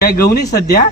काय गवनी सध्या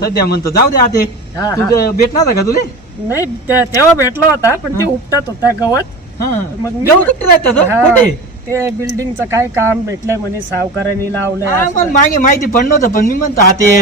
सध्या म्हणतो जाऊ दे आते हा, तू भेटणार का तुले नाही तेव्हा भेटला होता पण ते उपटत होता गवत. मग मी- गवत कुठे राहतात हा, कुठे ते बिल्डिंगचं काय काम भेटलंय म्हणे सावकारांनी लावलंय हा, असं. पण मागे माहिती पण नव्हतं पण मी म्हणतो आते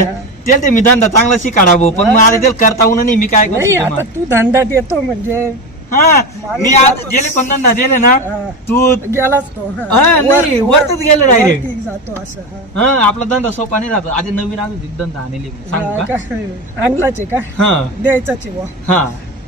त्याला ते मी धंदा चांगला शिकाडा भाऊ पण मग आता त्याला करता येऊ नाही मी काय करू नाही शकतो आता मग? तू धंदा देतो म्हणजे हा मी आज गेले पण धंदा दिले ना हा, तू गेलाच तो हा. हा, नाही, वरतच गेलो direct. वरती जातो असं हा. हा आपला धंदा सोपा नाही राहतो आधी नवीन अजून धंदा आणले सांगू हा, का काय? आणलाच आहे का हा द्यायचाच आहे बुवा. हा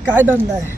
काय धंदा आहे?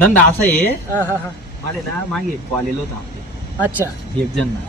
धंदा असा आहे हा, हा, हा. मला ना मागे कॉल आलो होता आपले अच्छा एक जण ना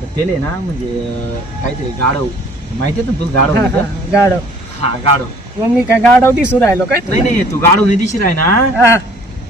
तर त्याले ना म्हणजे काहीतरी गाडव माहितीये ना तुला गाडव हा, म्हणजे? हा, गाडव हा गाडव मग मी काय गाडव दिसू राहिलो काय तुला? नाही नाही तू गाडव नाही दिशी राही ना हा,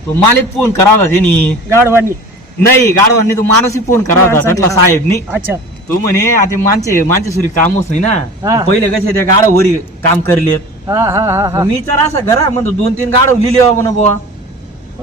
तो मालिक फोन करावा त्यांनी गाडवानी नाही गाडवांनी तो मानसी फोन करावा होता माणसाने, त्यातला हा. साहेबनी अच्छा तू म्हणे आता माणसे सुरी कामच नाही हा. ना पहिले कसे त्या गाडववरी काम करलेत हा हा हा हा मी तर असं घरा म्हणतो 2-3 गाडव लिहिले म्हणा बुवा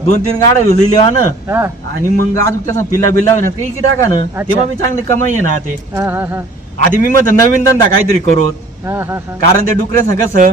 2-3 गाडव लिहिले ना हा आणि मग अजून त्याचा पिल्ला बिल्ला होईना काही टाका ना अच्छा. तेव्हा मी चांगली कमाई आहे ना ते हा हा हा आधी मी म्हणतो नवीन धंदा काहीतरी करू हा हा हा कारण ते डुकऱ्याचं कसं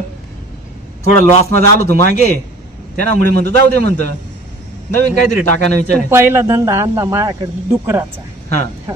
थोडं लॉस मध्ये आलो तू मागे त्यामुळे म्हणतो जाऊ दे म्हणतो नवीन काहीतरी टाकानं तू विचार पहिला धंदा आणला माझ्याकडे डुकराचा हा हा.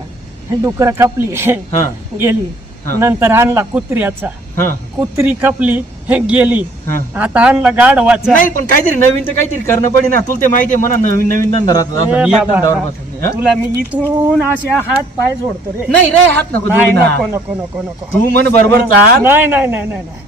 डुकर कापली हा गेली हा. नंतर आणला कुत्र्याचा हा कुत्री कापली गेली हा आता आणला गाढवाचा नाही पण काहीतरी नवीन तर काहीतरी करणं पडेल ना तुला ते माहितीये म्हणा नवीन नवीन धंदा राहतो ए असं मी एक बाबा, धंद्यावर हा. बसत नाही, हा? तुला मी इथून असे हात पाय जोडतो रे नाही रे हात नको नाही जोडू ना. नको नको नको नको तू म्हण बरोबर चाल नाही नाही नाही नाही नाही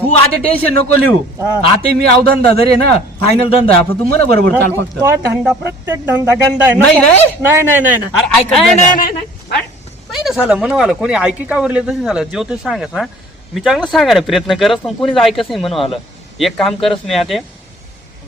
तू आता टेन्शन नको लिहू हा. आता मी अवधंदा जरी आहे ना फायनल धंदा आहे आपला तू म्हण बरोबर चाल नको, फक्त तो धंदा प्रत्येक धंदा गंदा आहे नाही नको. रे. नाही नाही नाही नाही. अरे ऐकत नाही जा नाही ना. नाही नाही. अरे, नाही ना झालं म्हणवालं कोणी ऐकी का वरले तसे झालं जेव्हा तू सांगस ना मी चांगलं सांगायला प्रयत्न करस पण कोणीच ऐकच नाही म्हणवालं एक काम करस मी आता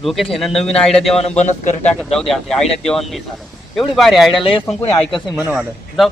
डोक्यातले ना नवीन आयडिया देवानं बनच कर टाकत जाऊ दे आता आयडिया देवानं नाही झालं एवढी भारी आयडिया लयच पण कोणी ऐकच नाही म्हणवालं जाऊ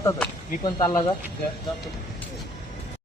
मी पण चालला जातो